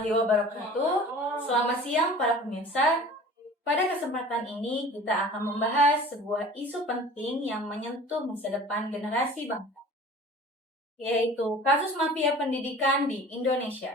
warahmatullahi wabarakatuh. Selamat siang para pemirsa. Pada kesempatan ini kita akan membahas sebuah isu penting yang menyentuh masa depan generasi bangsa, yaitu kasus mafia pendidikan di Indonesia.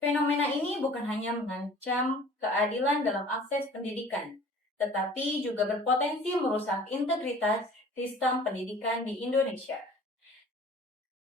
Fenomena ini bukan hanya mengancam keadilan dalam akses pendidikan, tetapi juga berpotensi merusak integritas sistem pendidikan di Indonesia.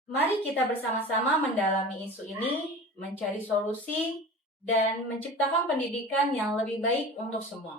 Mari kita bersama-sama mendalami isu ini, mencari solusi, dan menciptakan pendidikan yang lebih baik untuk semua.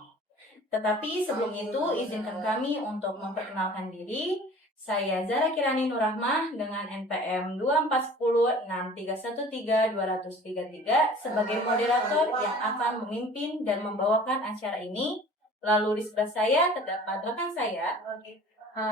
Tetapi sebelum itu, izinkan kami untuk memperkenalkan diri. Saya Zara Kirani Nurrahmah dengan NPM 2406313-233 sebagai moderator yang akan memimpin dan membawakan acara ini. Lalu di sebelah saya terdapat rekan saya.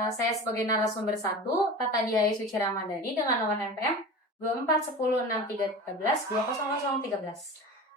Saya sebagai narasumber 1, Tata Diah Suci Ramadhani dengan nomor NPM 2416313-20013.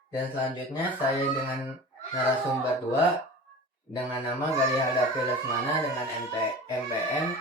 Dan selanjutnya saya dengan narasumber 2 dengan nama Galia Hadapi Lesmana dengan MPM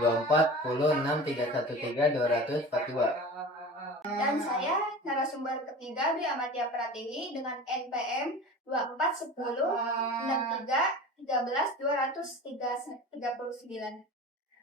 2406313-242. Dan saya narasumber ketiga Dwi Amatia Pratiwi dengan NPM 24106313-239.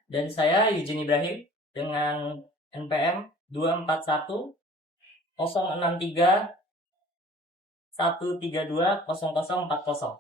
Dan saya Eugene Ibrahim dengan NPM 24163132040.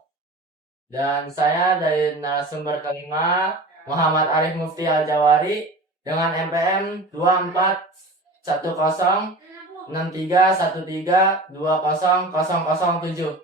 Dan saya dari narasumber kelima Muhammad Arif Mufti Al-Jawari dengan MPM 2410313200007.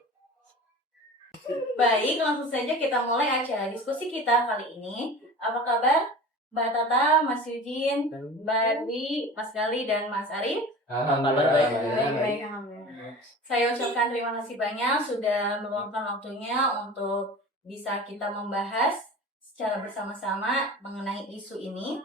Baik, langsung saja kita mulai acara diskusi kita kali ini. Apa kabar Mbak Tata, Mas Yujin, Mbak Dwi, Mas Gali, dan Mas Arif? Alhamdulillah. Baik, alhamdulillah. Saya ucapkan terima kasih banyak sudah meluangkan waktunya untuk bisa kita membahas secara bersama-sama mengenai isu ini.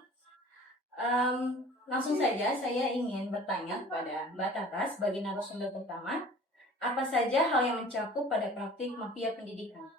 Langsung saja saya ingin bertanya kepada Mbak Tata sebagai narasumber pertama, apa saja hal yang mencakup pada praktik mafia pendidikan?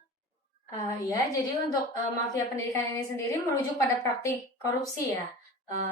Jadi untuk mafia pendidikan ini sendiri merujuk pada praktik korupsi ya.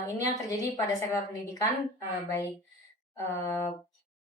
Ini yang terjadi pada sektor pendidikan, baik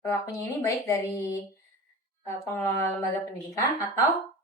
pelakunya ini baik dari pengelola lembaga pendidikan atau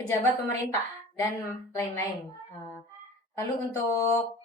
pejabat pemerintah dan lain-lain. Lalu untuk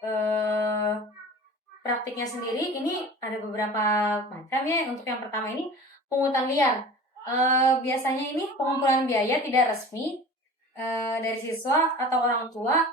praktiknya sendiri ini ada beberapa macam ya. Untuk yang pertama ini pungutan liar. Biasanya ini pengumpulan biaya tidak resmi dari siswa atau orang tua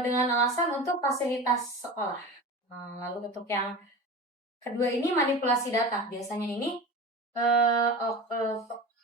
dengan alasan untuk fasilitas sekolah. Lalu untuk yang kedua ini manipulasi data. Biasanya ini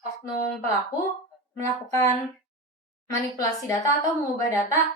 oknum pelaku melakukan manipulasi data atau mengubah data.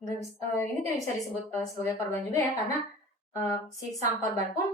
Ini tidak bisa disebut sebagai korban juga ya, karena si sang korban pun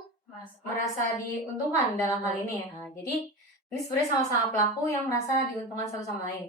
merasa diuntungkan dalam hal ini ya. Jadi ini sebenarnya sama-sama pelaku yang merasa diuntungkan satu sama lain.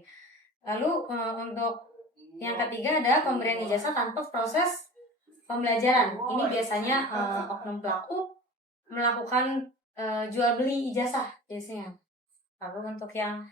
Lalu untuk yang ketiga ada pemberian ijazah tanpa proses pembelajaran. Ini biasanya oknum pelaku melakukan jual beli ijazah biasanya. Lalu untuk yang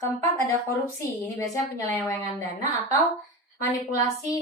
keempat ada korupsi. Ini biasanya penyelewengan dana atau manipulasi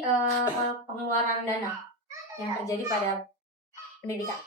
pengeluaran dana yang terjadi pada pendidikan.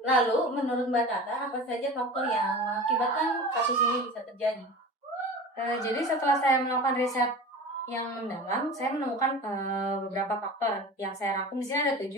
Lalu, menurut Mbak Tata, apa saja faktor yang mengakibatkan kasus ini bisa terjadi? Jadi setelah saya melakukan riset yang mendalam, saya menemukan beberapa faktor yang saya rangkum. Di sini ada 7.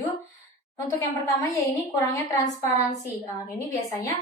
Untuk yang pertama ya ini kurangnya transparansi. Ini biasanya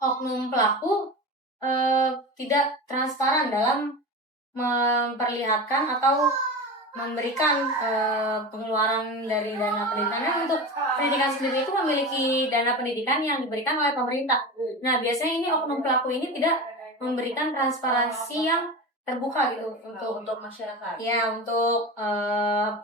oknum pelaku tidak transparan dalam memperlihatkan atau memberikan pengeluaran dari dana pendidikannya. Untuk pendidikan sendiri itu memiliki dana pendidikan yang diberikan oleh pemerintah. Nah, biasanya ini oknum pelaku ini tidak memberikan transparansi yang terbuka gitu untuk masyarakat. Ya, untuk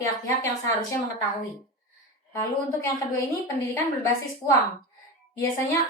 pihak-pihak yang seharusnya mengetahui. Lalu untuk yang kedua ini pendidikan berbasis uang. Biasanya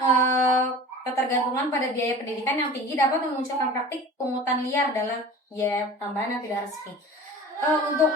ketergantungan pada biaya pendidikan yang tinggi dapat memunculkan praktik pungutan liar dalam biaya tambahan yang tidak resmi. Untuk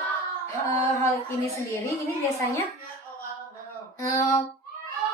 hal ini sendiri, ini biasanya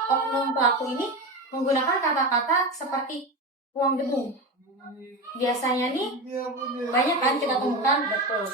oknum pelaku ini menggunakan kata-kata seperti uang gedung. Biasanya nih banyak kan kita temukan, betul,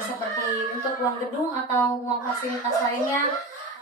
seperti untuk uang gedung atau uang fasilitas lainnya.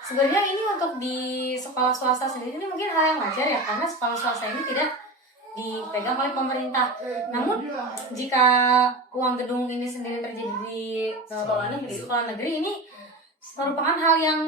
Sebenarnya ini untuk di sekolah swasta sendiri ini mungkin hal yang wajar ya, karena sekolah swasta ini tidak dipegang oleh pemerintah. Namun jika uang gedung ini sendiri terjadi di sekolah negeri ini merupakan hal yang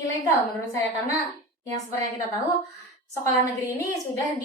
ilegal menurut saya, karena yang seperti yang kita tahu sekolah negeri ini sudah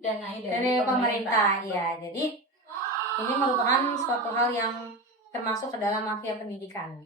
Danai dari pemerintah. Ya, jadi ini merupakan suatu hal yang termasuk ke dalam mafia pendidikan.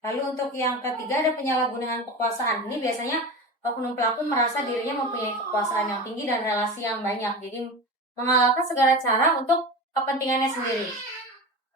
Lalu untuk yang ketiga ada penyalahgunaan kekuasaan. Ini biasanya oknum pelaku merasa dirinya mempunyai kekuasaan yang tinggi dan relasi yang banyak. Jadi menghalalkan segala cara untuk kepentingannya sendiri.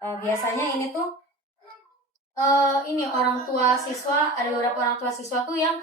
Biasanya ini tuh ini orang tua siswa, ada beberapa orang tua siswa tuh yang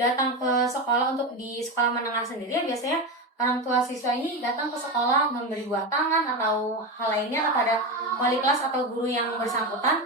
datang ke sekolah untuk di sekolah menengah sendiri. Biasanya orang tua siswa ini datang ke sekolah memberi buah tangan atau hal lainnya kepada wali kelas atau guru yang bersangkutan.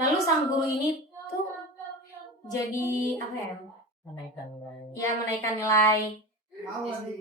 Lalu sang guru ini tuh jadi apa ya? Menaikkan nilai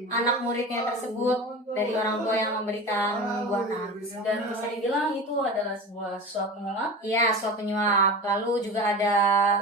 anak muridnya tersebut dari orang tua yang memberikan buah tangan. Dan bisa dibilang itu adalah sebuah suap penyuap. Iya, suap penyuap. Lalu juga ada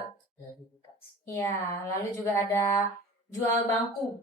jual bangku.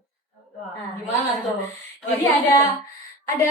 Nah, Gimana tuh? Jadi ada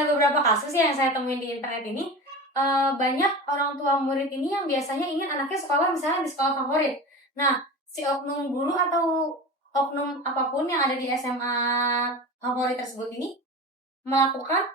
beberapa kasus yang saya temuin di internet ini. Banyak orang tua murid ini yang biasanya ingin anaknya sekolah misalnya di sekolah favorit. Nah, si oknum guru atau oknum apapun yang ada di SMA favorit tersebut ini melakukan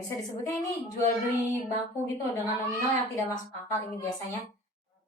bisa disebutnya ini jual beli bangku gitu dengan nominal yang tidak masuk akal. Ini biasanya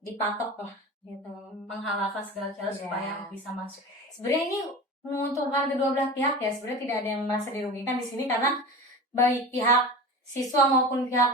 dipatok lah gitu, Menghalalkan segala cara supaya bisa masuk. Sebenarnya ini menguntungkan kedua belah pihak ya. Sebenarnya tidak ada yang merasa dirugikan di sini, karena baik pihak siswa maupun pihak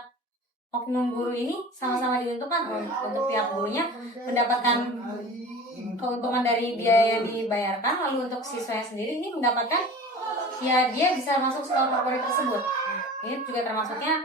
oknum guru ini sama-sama diuntungkan. Untuk pihak gurunya mendapatkan keuntungan dari biaya yang dibayarkan, lalu untuk siswanya sendiri ini mendapatkan ya dia bisa masuk sekolah favorit tersebut. Ini juga termasuknya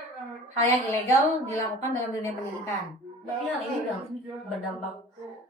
hal yang ilegal dilakukan dalam dunia pendidikan. Tapi hal ini berdampak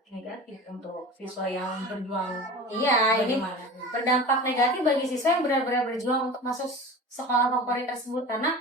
negatif untuk siswa yang berjuang. Iya, ini Bagaimana? berdampak negatif bagi siswa yang benar-benar berjuang untuk masuk sekolah favorit tersebut, karena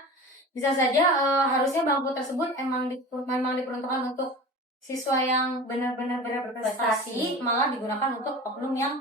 bisa saja harusnya bangku tersebut memang diperuntukkan untuk siswa yang benar-benar berprestasi, malah digunakan untuk oknum yang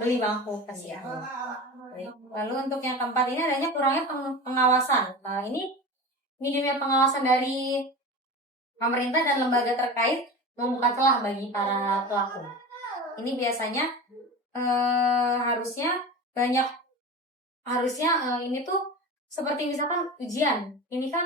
beli bangku kasihan. Lalu untuk yang keempat ini adanya kurangnya pengawasan. Nah, ini minimnya pengawasan dari pemerintah dan lembaga terkait membuka celah bagi para pelaku. Ini biasanya harusnya ini tuh seperti misalkan ujian. Ini kan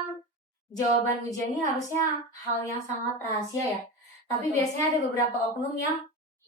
jawaban ujian ini harusnya hal yang sangat rahasia ya. Tapi biasanya ada beberapa oknum yang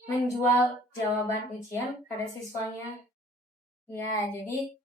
menjual jawaban ujian pada siswanya. Ya, jadi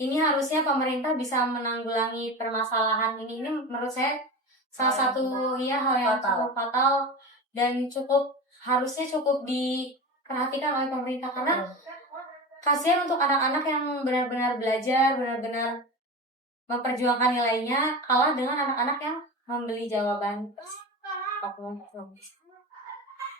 ini harusnya pemerintah bisa menanggulangi permasalahan ini. Ini menurut saya salah satu hal yang cukup fatal dan harusnya cukup diperhatikan oleh pemerintah, karena kasihan untuk anak-anak yang benar-benar belajar, benar-benar memperjuangkan nilainya, kalah dengan anak-anak yang membeli jawaban.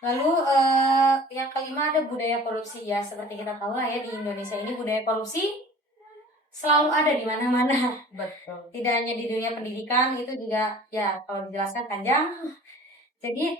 Lalu yang kelima ada budaya korupsi ya. Seperti kita tahu lah ya, di Indonesia ini budaya korupsi selalu ada di mana-mana. Betul. Tidak hanya di dunia pendidikan, itu juga ya kalau dijelaskan panjang. Jadi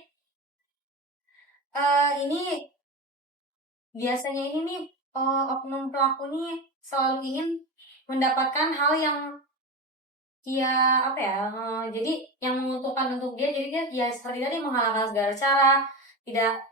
ini biasanya ini nih oknum pelaku nih selalu ingin mendapatkan hal yang jadi yang menguntungkan untuk dia. Jadi dia ya seperti tadi menghalalkan segala cara, tidak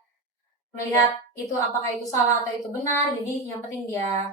melihat itu apakah itu salah atau itu benar. Jadi yang penting dia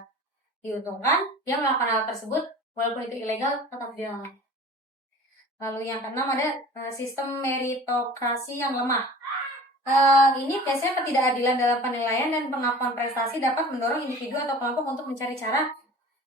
diuntungkan, dia melakukan hal tersebut walaupun itu ilegal tetap dia. Lalu yang keenam ada sistem meritokrasi yang lemah. Ini biasanya ketidakadilan dalam penilaian dan pengakuan prestasi dapat mendorong individu atau kelompok untuk mencari cara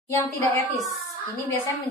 yang tidak etis. Ini biasanya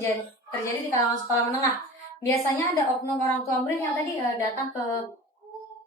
terjadi di kalangan sekolah menengah. Biasanya ada oknum orang tua murid yang tadi datang ke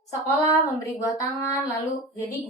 sekolah memberi buah tangan, lalu jadi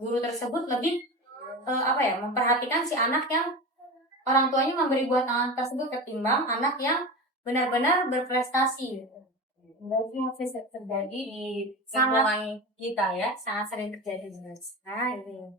guru tersebut lebih memperhatikan si anak yang orang tuanya memberi buah tangan tersebut ketimbang anak yang benar-benar berprestasi. Berarti masih terjadi di lingkungan kita ya. Sangat sering terjadi. Nah, ini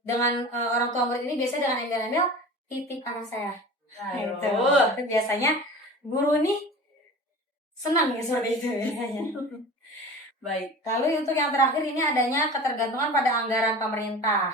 dengan orang tua murid ini biasanya dengan embel-embel titip anak saya. Itu biasanya guru nih senang ya seperti itu biasanya. Baik. Lalu untuk yang terakhir ini adanya ketergantungan pada anggaran pemerintah.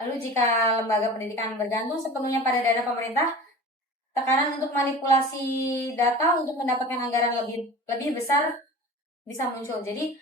Lalu jika lembaga pendidikan bergantung sepenuhnya pada dana pemerintah, tekanan untuk manipulasi data untuk mendapatkan anggaran lebih besar bisa muncul. Jadi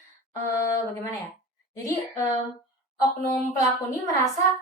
bagaimana ya? Jadi oknum pelaku ini merasa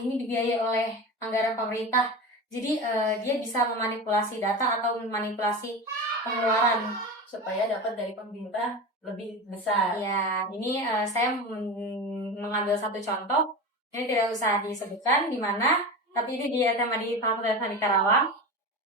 ini dibiayai oleh anggaran pemerintah. Jadi dia bisa memanipulasi data atau memanipulasi pengeluaran Supaya dapat dari pemerintah lebih besar. ya. Ini saya mengambil satu contoh. Ini tidak usah disebutkan di mana, tapi ini di SMA di Fakultas Teknik Karawang.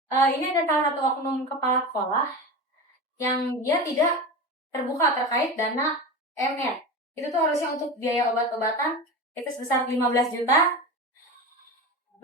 Ini ada salah satu oknum kepala sekolah yang dia tidak terbuka terkait dana MR. Itu tuh harusnya untuk biaya obat-obatan itu sebesar 15 juta,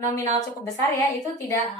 nominal cukup besar ya. Itu tidak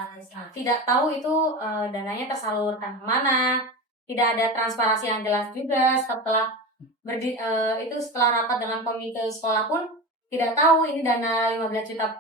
tahu itu dananya tersalurkan kemana, tidak ada transparansi yang jelas juga. Setelah setelah rapat dengan komite sekolah pun tidak tahu ini dana 15 juta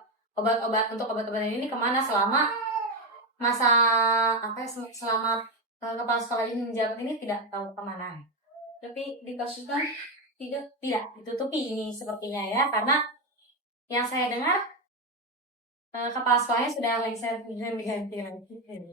untuk obat-obatan ini kemana selama masa selama kepala sekolah ini menjabat ini, tidak tahu kemana. Tapi di kasus kan Tidak ditutupi ini sepertinya ya, karena yang saya dengar kepala sekolahnya sudah lengser dan diganti lagi.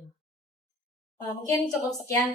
Mungkin cukup sekian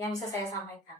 yang bisa saya sampaikan.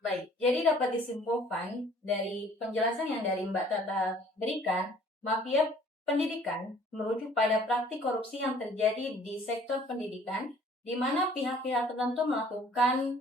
baik. Jadi dapat disimpulkan dari penjelasan yang dari Mbak Tata berikan, mafia pendidikan merujuk pada praktik korupsi yang terjadi di sektor pendidikan, di mana pihak-pihak tertentu melakukan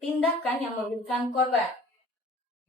tindakan yang merugikan korban.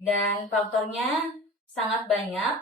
Dan faktornya sangat banyak,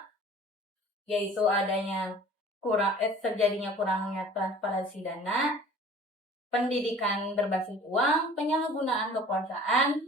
yaitu adanya terjadinya kurangnya transparansi dana, pendidikan berbasis uang, penyalahgunaan kekuasaan,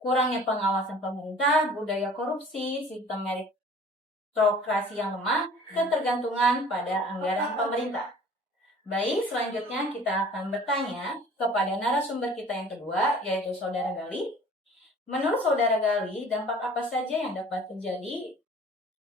kurangnya pengawasan pemerintah, budaya korupsi, sistem meritokrasi yang lemah, ketergantungan pada anggaran pemerintah. Baik, selanjutnya kita akan bertanya kepada narasumber kita yang kedua, yaitu Saudara Gali. Menurut Saudara Gali, dampak apa saja yang dapat terjadi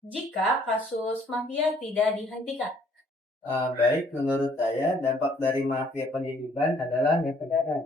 jika kasus mafia tidak dihentikan? Baik, menurut saya dampak dari mafia pendidikan adalah yang pertama,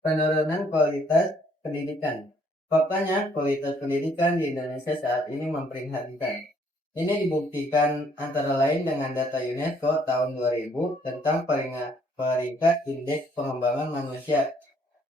penurunan kualitas pendidikan. Faktanya, kualitas pendidikan di Indonesia saat ini memprihatinkan. Ini dibuktikan antara lain dengan data UNESCO tahun 2000 tentang peringkat indeks pengembangan manusia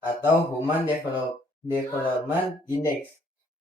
atau Human Development Index,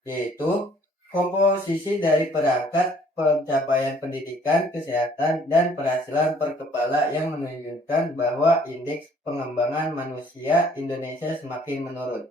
yaitu komposisi dari perangkat pencapaian pendidikan, kesehatan, dan penghasilan per kepala yang menunjukkan bahwa indeks pengembangan manusia Indonesia semakin menurun.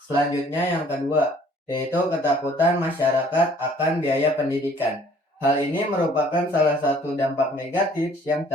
Selanjutnya yang kedua, yaitu ketakutan masyarakat akan biaya pendidikan. Hal ini merupakan salah satu dampak negatif yang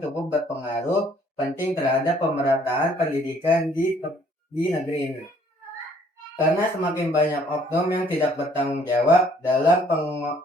cukup berpengaruh penting terhadap pemerataan pendidikan di negeri ini. Karena semakin banyak oknum yang tidak bertanggung jawab dalam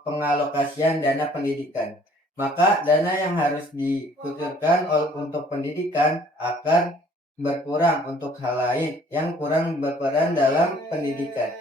pengalokasian dana pendidikan, maka dana yang harus dikucurkan untuk pendidikan akan berkurang untuk hal lain yang kurang berperan dalam pendidikan,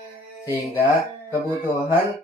sehingga kebutuhan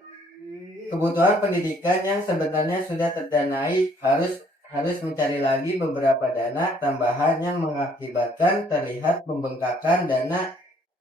pendidikan yang sebenarnya sudah terdanai harus mencari lagi beberapa dana tambahan yang mengakibatkan terlihat pembengkakan dana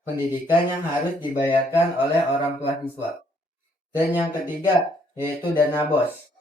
pendidikan yang harus dibayarkan oleh orang tua siswa. Dan yang ketiga, yaitu dana BOS.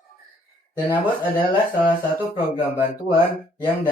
Dana BOS adalah salah satu program bantuan yang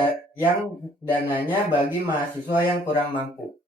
dananya bagi mahasiswa yang kurang mampu.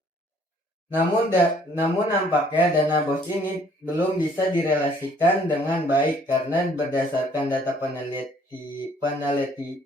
Namun nampaknya dana BOS ini belum bisa direlasikan dengan baik karena berdasarkan data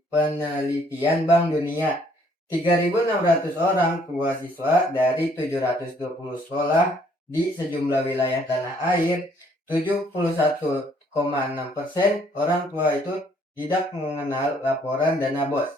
penelitian Bank Dunia, 3.600 orang tua siswa dari 720 sekolah di sejumlah wilayah tanah air, 71,6% orang tua itu tidak mengenal laporan dana BOS.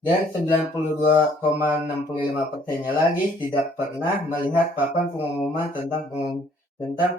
Dan 92,65%-nya lagi tidak pernah melihat papan pengumuman tentang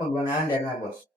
penggunaan dana BOS.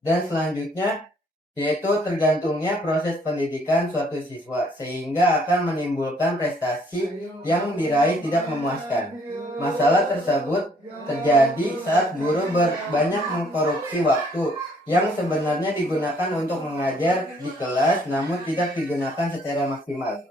Dan selanjutnya, yaitu tergantungnya proses pendidikan suatu siswa, sehingga akan menimbulkan prestasi yang diraih tidak memuaskan. Masalah tersebut terjadi saat guru banyak mengkorupsi waktu yang sebenarnya digunakan untuk mengajar di kelas namun tidak digunakan secara maksimal.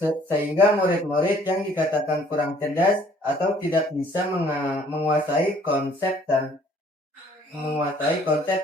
sehingga murid-murid yang dikatakan kurang cerdas atau tidak bisa menguasai konsep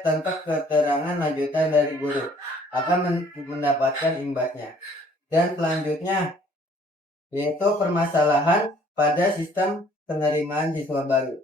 tanpa keterangan lanjutan dari guru akan mendapatkan imbasnya. Dan selanjutnya yaitu permasalahan pada sistem penerimaan siswa baru.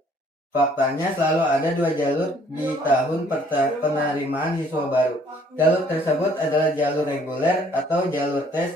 Faktanya selalu ada 2 jalur di tahun penerimaan siswa baru. Jalur tersebut adalah jalur reguler atau jalur tes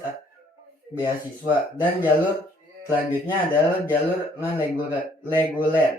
beasiswa, dan jalur selanjutnya adalah jalur non-reguler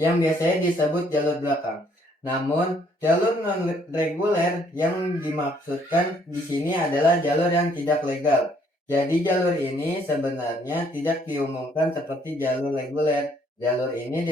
yang biasanya disebut jalur belakang. Namun, jalur non-reguler yang dimaksudkan di sini adalah jalur yang tidak legal. Jadi jalur ini sebenarnya tidak diumumkan seperti jalur reguler. Jalur ini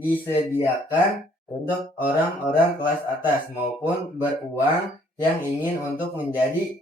disediakan untuk orang-orang kelas atas maupun beruang yang ingin untuk menjadi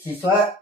siswa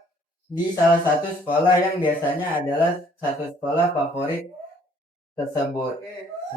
di salah satu sekolah yang biasanya adalah satu sekolah favorit tersebut.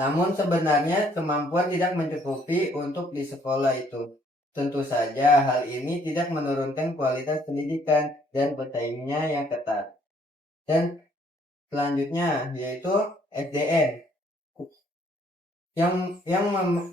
Namun sebenarnya kemampuan tidak mencukupi untuk di sekolah itu. Tentu saja hal ini tidak menurunkan kualitas pendidikan dan pesaingnya yang ketat. Dan selanjutnya yaitu SDM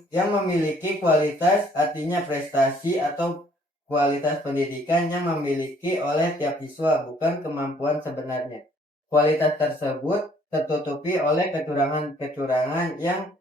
yang memiliki kualitas, artinya prestasi atau kualitas pendidikan yang memiliki oleh tiap siswa, bukan kemampuan sebenarnya. Kualitas tersebut tertutupi oleh kecurangan-kecurangan yang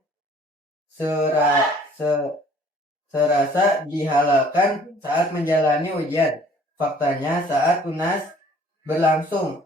serasa dihalalkan saat menjalani ujian. Faktanya saat UNAS berlangsung,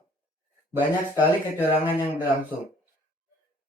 banyak sekali kecurangan yang berlangsung.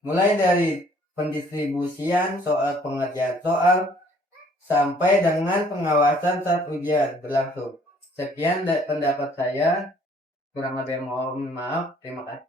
Mulai dari pendistribusian soal, pengerjaan soal, sampai dengan pengawasan saat ujian berlangsung. Sekian pendapat saya. Kurang lebih mohon maaf. Terima kasih.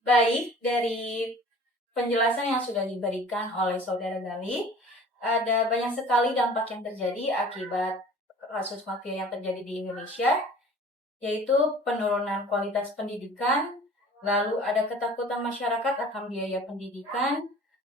Baik, dari penjelasan yang sudah diberikan oleh Saudara Gali, ada banyak sekali dampak yang terjadi akibat kasus mafia yang terjadi di Indonesia, yaitu penurunan kualitas pendidikan, lalu ada ketakutan masyarakat akan biaya pendidikan,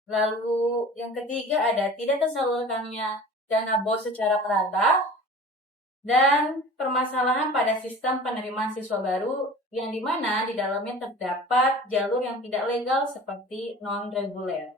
lalu yang ketiga ada tidak tersalurkannya dana BOS secara merata, dan permasalahan pada sistem penerimaan siswa baru yang dimana di dalamnya terdapat jalur yang tidak legal seperti non-reguler.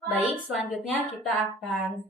Baik, selanjutnya kita akan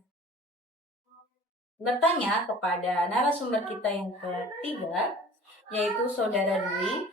bertanya kepada narasumber kita yang ketiga, yaitu Saudara Dwi.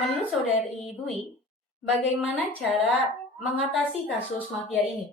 Menurut Saudari Dwi, bagaimana cara mengatasi kasus mafia ini?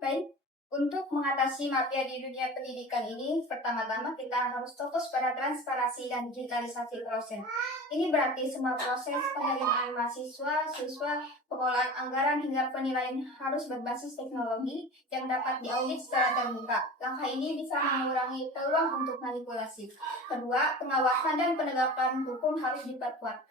Baik, untuk mengatasi mafia di dunia pendidikan ini, pertama-tama kita harus fokus pada transparansi dan digitalisasi proses. Ini berarti semua proses penerimaan mahasiswa, siswa, pengelolaan anggaran hingga penilaian harus berbasis teknologi yang dapat diaudit secara terbuka. Langkah ini bisa mengurangi peluang untuk manipulasi. Kedua, pengawasan dan penegakan hukum harus diperkuat.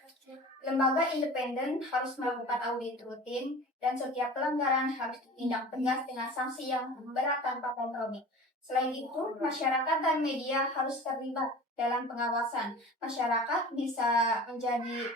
Lembaga independen harus melakukan audit rutin dan setiap pelanggaran harus ditindak tegas dengan sanksi yang berat tanpa kompromi. Selain itu, masyarakat dan media harus terlibat dalam pengawasan. Masyarakat bisa menjadi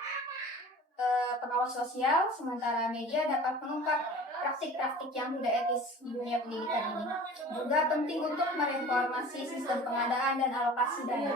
pengawas sosial, sementara media dapat mengungkap praktik-praktik yang tidak etis di dunia pendidikan ini. Juga penting untuk mereformasi sistem pengadaan dan alokasi dana,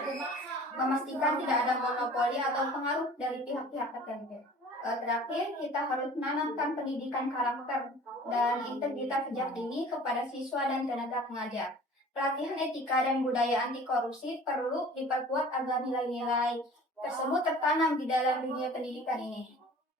memastikan tidak ada monopoli atau pengaruh dari pihak-pihak tertentu. Terakhir, kita harus menanamkan pendidikan karakter dan integritas sejak dini kepada siswa dan tenaga pengajar. Pelatihan etika dan budaya anti korupsi perlu diperkuat agar nilai-nilai tersebut tertanam di dalam dunia pendidikan ini.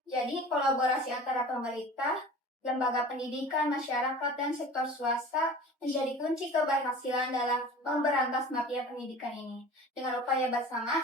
Jadi, kolaborasi antara pemerintah, lembaga pendidikan, masyarakat, dan sektor swasta menjadi kunci keberhasilan dalam memberantas mafia pendidikan ini. Dengan upaya bersama,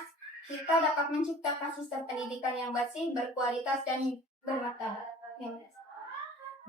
kita dapat menciptakan sistem pendidikan yang bersih, berkualitas, dan bermartabat.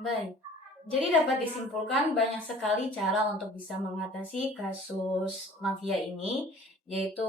Baik, jadi dapat disimpulkan banyak sekali cara untuk bisa mengatasi kasus mafia ini, yaitu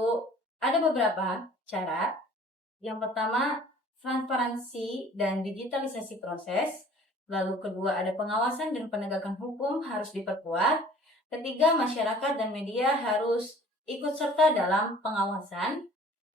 ada beberapa cara. Yang pertama, transparansi dan digitalisasi proses. Lalu kedua, ada pengawasan dan penegakan hukum harus diperkuat. Ketiga, masyarakat dan media harus ikut serta dalam pengawasan.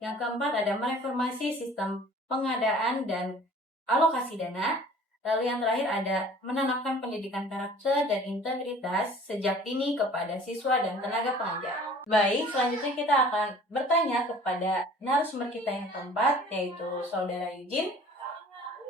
Yang keempat, ada mereformasi sistem pengadaan dan alokasi dana. Lalu yang terakhir ada menanamkan pendidikan karakter dan integritas sejak dini kepada siswa dan tenaga pengajar. Baik, selanjutnya kita akan bertanya kepada narasumber kita yang keempat, yaitu Saudara Eugene.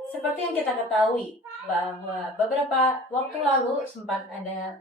Seperti yang kita ketahui bahwa beberapa waktu lalu sempat ada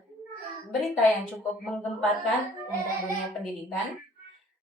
berita yang cukup menggemparkan untuk dunia pendidikan,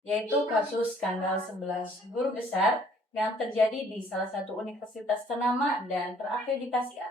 yaitu kasus skandal 11 guru besar yang terjadi di salah satu universitas ternama dan terakreditasi A.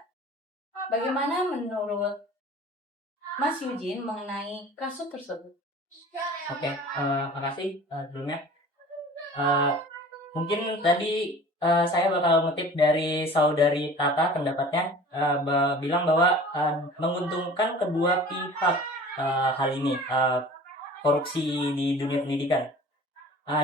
Bagaimana menurut Mas Eugene mengenai kasus tersebut? Oke, makasih sebelumnya. Mungkin tadi saya bakal ngutip dari saudari Tata pendapatnya, bilang bahwa menguntungkan kedua pihak hal ini, korupsi di dunia pendidikan.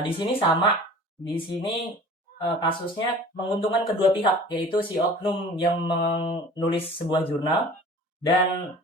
Di sini sama, di sini kasusnya menguntungkan kedua pihak, yaitu si oknum yang menulis sebuah jurnal dan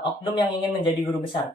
oknum yang ingin menjadi guru besar.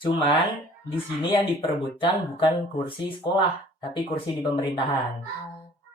Cuman di sini yang diperebutkan bukan kursi sekolah, tapi kursi di pemerintahan.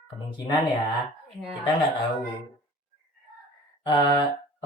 Kemungkinan ya, kita nggak tahu.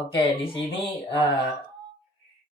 Oke, di sini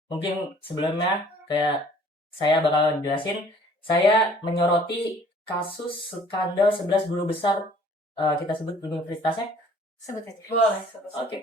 mungkin sebelumnya kayak saya bakal jelasin. Saya menyoroti kasus skandal 11 guru besar, kita sebut universitasnya. Sebut aja. Boleh. Oke,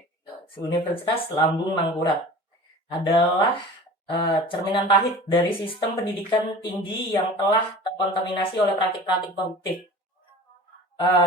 Universitas Lambung Mangkurat adalah cerminan pahit dari sistem pendidikan tinggi yang telah terkontaminasi oleh praktik-praktik koruptif.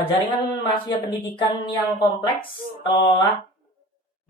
Jaringan mafia pendidikan yang kompleks telah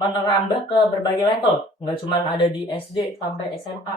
merambah ke berbagai level, nggak cuma ada di SD sampai SMA.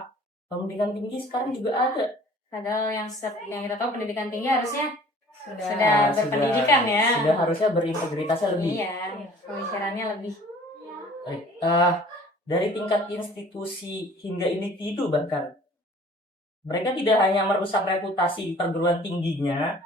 Pendidikan tinggi sekarang juga ada. Padahal yang kita tahu pendidikan tinggi harusnya sudah berpendidikan ya. Sudah harusnya berintegritasnya lebih. Iya, pemikirannya lebih. Baik, dari tingkat institusi hingga individu bahkan. Mereka tidak hanya merusak reputasi perguruan tingginya,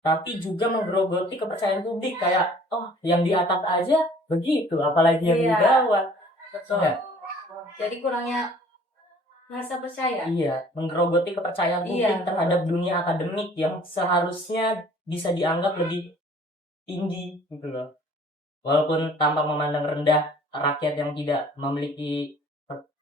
tapi juga menggerogoti kepercayaan publik, kayak yang di atas aja begitu, apalagi yang di bawah. Betul. Ya. Jadi kurangnya rasa percaya. Iya, menggerogoti kepercayaan publik terhadap dunia akademik yang seharusnya bisa dianggap lebih tinggi gitu loh. Walaupun tanpa memandang rendah rakyat yang tidak memiliki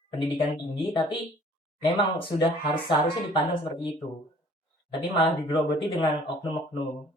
pendidikan tinggi, tapi memang seharusnya dipandang seperti itu. Tapi malah digerogoti dengan oknum-oknum.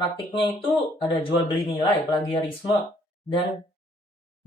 Praktiknya itu ada jual beli nilai, plagiarisme, dan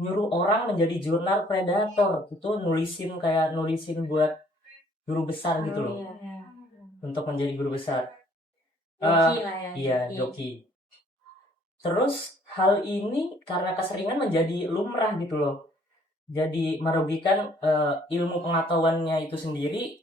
nyuruh orang menjadi jurnal predator. Itu nulisin buat guru besar gitu loh. Iya. Untuk menjadi guru besar. Joki lah ya. Iya, joki. Terus hal ini karena keseringan menjadi lumrah gitu loh. Jadi merugikan ilmu pengetahuannya itu sendiri,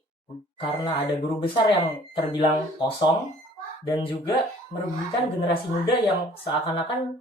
karena ada guru besar yang terbilang kosong, dan juga merugikan generasi muda yang seakan-akan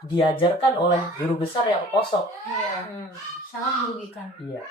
diajarkan oleh guru besar yang kosong. Iya. Sangat merugikan. Iya.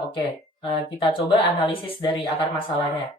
Oke. Kita coba analisis dari akar masalahnya.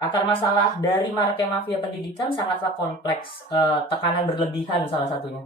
Akar masalah dari maraknya mafia pendidikan sangatlah kompleks. Tekanan berlebihan salah satunya.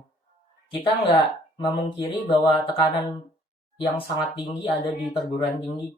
Kita nggak memungkiri bahwa tekanan yang sangat tinggi ada di perguruan tinggi.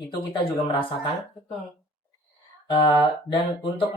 Itu kita juga merasakan. Betul. Dan untuk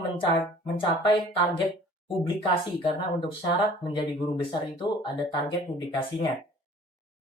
mencapai target publikasi, karena untuk syarat menjadi guru besar itu ada target publikasinya,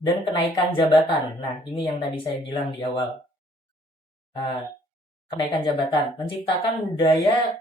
dan kenaikan jabatan. Nah, ini yang tadi saya bilang di awal. Kenaikan jabatan menciptakan budaya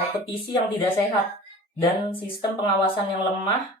kompetisi yang tidak sehat dan sistem pengawasan yang lemah.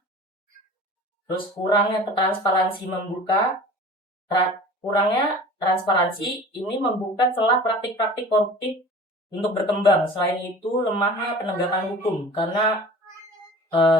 Terus kurangnya transparansi ini membuka celah praktik-praktik koruptif untuk berkembang. Selain itu, lemahnya penegakan hukum, karena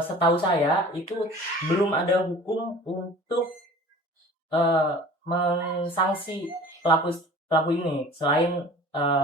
setahu saya itu belum ada hukum untuk mensanksi pelaku ini selain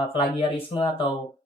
plagiarisme atau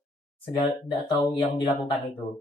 yang dilakukan itu.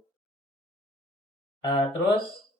Terus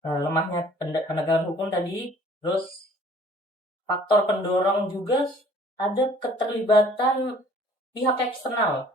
lemahnya penegakan hukum tadi. Terus faktor pendorong juga ada keterlibatan pihak eksternal,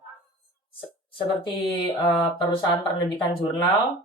seperti perusahaan penerbitan jurnal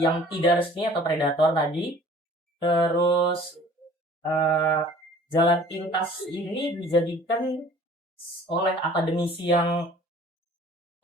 yang tidak resmi atau predator tadi. Terus jalan pintas ini dijadikan oleh akademisi yang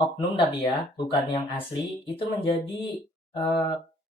oknum tapi ya, bukan yang asli, itu menjadi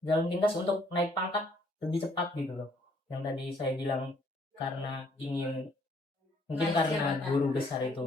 jalan pintas untuk naik pangkat lebih cepat gitu loh. Yang tadi saya bilang karena ingin mungkin Naik karena jabatan. guru besar itu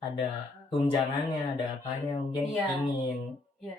ada tunjangannya, ada apanya, mungkin Iya. ingin. Iya.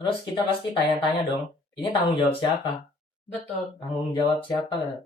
Terus kita pasti tanya-tanya dong, ini tanggung jawab siapa? Betul. Tanggung jawab siapa?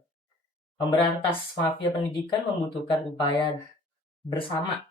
Pemberantas mafia pendidikan membutuhkan upaya bersama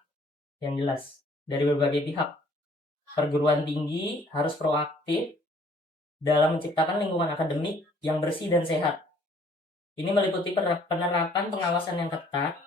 yang jelas dari berbagai pihak. Perguruan tinggi harus proaktif dalam menciptakan lingkungan akademik yang bersih dan sehat. Ini meliputi penerapan pengawasan yang ketat,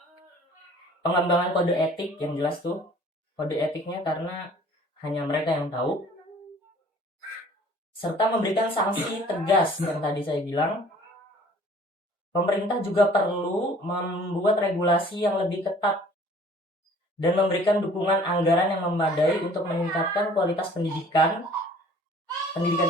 pengembangan kode etik yang jelas tuh, kode etiknya karena hanya mereka yang tahu, serta memberikan sanksi tegas yang tadi saya bilang. Pemerintah juga perlu membuat regulasi yang lebih ketat dan memberikan dukungan anggaran yang memadai untuk meningkatkan kualitas pendidikan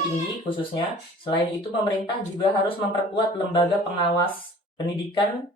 tinggi khususnya. Selain itu, pemerintah juga harus memperkuat lembaga pengawas pendidikan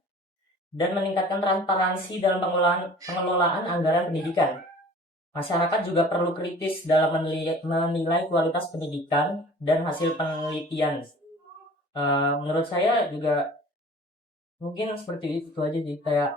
dan meningkatkan transparansi dalam pengelolaan anggaran pendidikan. Masyarakat juga perlu kritis dalam menilai kualitas pendidikan dan hasil penelitian. Menurut saya juga mungkin seperti itu aja sih, kayak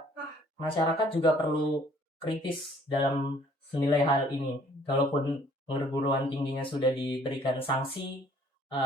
masyarakat juga perlu kritis dalam menilai hal ini. Kalaupun perguruan tingginya sudah diberikan sanksi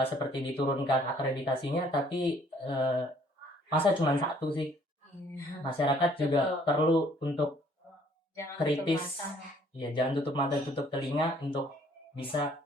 seperti diturunkan akreditasinya, tapi masa cuma satu sih. Masyarakat juga perlu untuk Jangan kritis, tutup mata. ya jangan tutup mata tutup telinga untuk bisa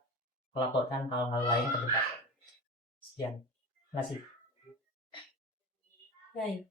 melaporkan hal-hal lain ke depan. Sekian, terima kasih. Baik.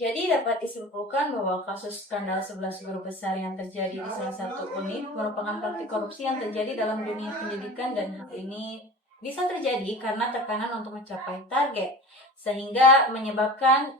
Jadi dapat disimpulkan bahwa kasus skandal 11 guru besar yang terjadi di salah satu univ merupakan praktik korupsi yang terjadi dalam dunia pendidikan, dan hal ini bisa terjadi karena tekanan untuk mencapai target sehingga menyebabkan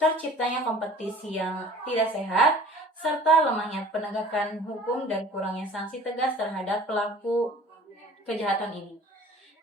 terciptanya kompetisi yang tidak sehat serta lemahnya penegakan hukum dan kurangnya sanksi tegas terhadap pelaku kejahatan ini.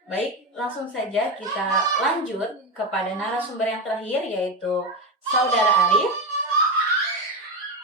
Baik, langsung saja kita lanjut kepada narasumber yang terakhir, yaitu Saudara Arif.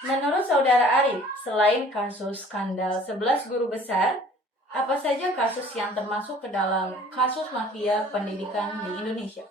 Menurut Saudara Arif, selain kasus skandal 11 guru besar, apa saja kasus yang termasuk ke dalam kasus mafia pendidikan di Indonesia?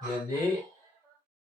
Jadi,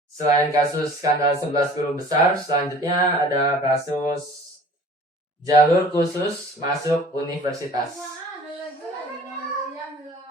selain kasus skandal 11 guru besar, selanjutnya ada kasus jalur khusus masuk universitas.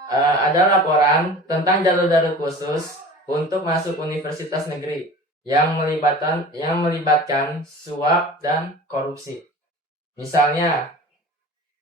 Ada laporan tentang jalur-jalur khusus untuk masuk universitas negeri yang melibatkan suap dan korupsi. Misalnya,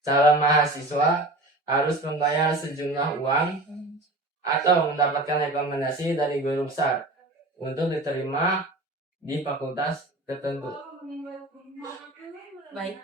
calon mahasiswa harus membayar sejumlah uang atau mendapatkan rekomendasi dari guru besar untuk diterima di fakultas tertentu. Baik,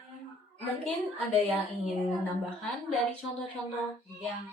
mungkin ada yang ingin menambahkan dari contoh-contoh yang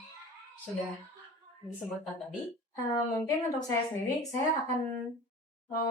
sudah disebutkan tadi? Mungkin untuk saya sendiri, saya akan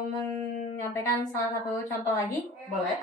menyampaikan salah satu contoh lagi. Boleh.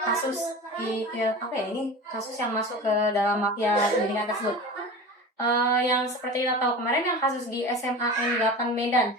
Kasus kasus yang masuk ke dalam mafia pendidikan tersebut. Yang seperti kita tahu kemarin, yang kasus di SMA N8 Medan,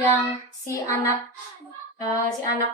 yang si anak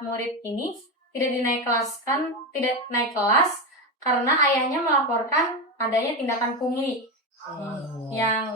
murid ini tidak naik kelas karena ayahnya melaporkan adanya tindakan pungli. Yang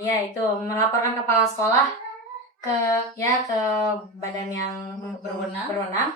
itu melaporkan kepala sekolah ke badan yang berwenang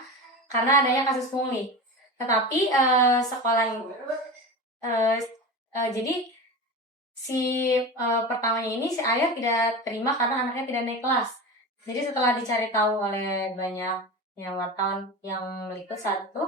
karena adanya kasus pungli. Tetapi jadi si pertamanya ini si ayah tidak terima karena anaknya tidak naik kelas. Jadi setelah dicari tahu oleh banyak yang wartawan yang meliput saat itu,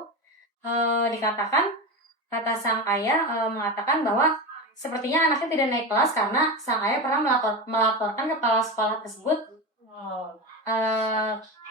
kata sang ayah mengatakan bahwa sepertinya anaknya tidak naik kelas karena sang ayah pernah melaporkan kepala sekolah tersebut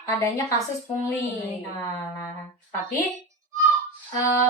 adanya kasus pungli. Tapi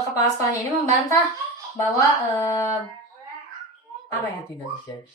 kepala sekolahnya ini membantah bahwa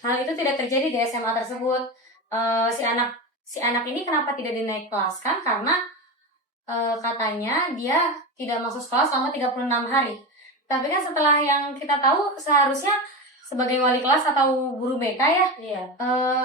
hal itu tidak terjadi di SMA tersebut. Si anak ini kenapa tidak dinaik kelaskan? Karena katanya dia tidak masuk sekolah selama 36 hari. Tapi kan setelah yang kita tahu, seharusnya sebagai wali kelas atau guru BK Iya.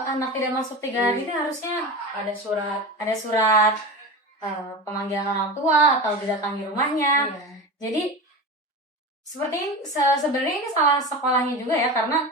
anak tidak masuk 3 hari itu harusnya Ada surat. ada surat pemanggilan orang tua atau didatangi rumahnya. Iya. Jadi seperti ini sebenarnya ini salah sekolahnya juga ya, karena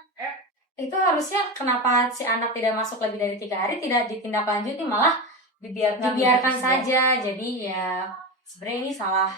itu harusnya kenapa si anak tidak masuk lebih dari 3 hari tidak ditindaklanjuti, malah dibiarkan saja. Jadi ya sebenarnya ini salah,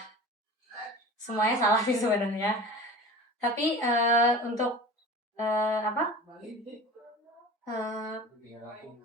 semuanya salah sih sebenarnya. Tapi untuk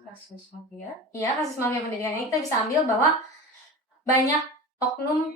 kasus mafia pendidikan ini kita bisa ambil bahwa banyak oknum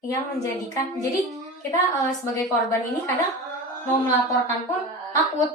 yang menjadikan, jadi kita sebagai korban ini kadang mau melaporkan pun takut,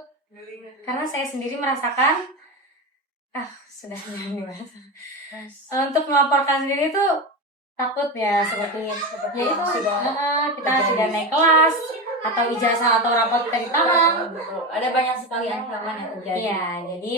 karena saya sendiri merasakan sudah nyanyi banget. Untuk melaporkan sendiri itu takut ya, seperti ya itu kita tidak naik kelas atau ijazah atau rapot kita ditahan. Ada banyak sekali ancaman yang terjadi. Iya, jadi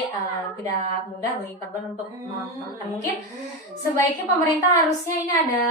tidak mudah bagi korban untuk melaporkan. Mungkin sebaiknya pemerintah harusnya ini ada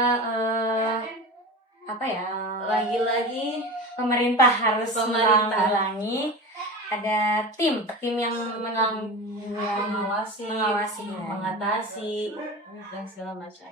Lagi-lagi pemerintah harus Pemerintah. menanggulangi, ada tim yang mengawasi, mengatasi, dan segala macam.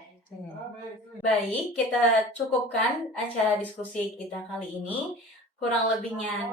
Baik, kita cukupkan acara diskusi kita kali ini. Kurang lebihnya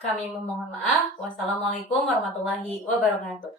kami memohon maaf. Wassalamualaikum warahmatullahi wabarakatuh.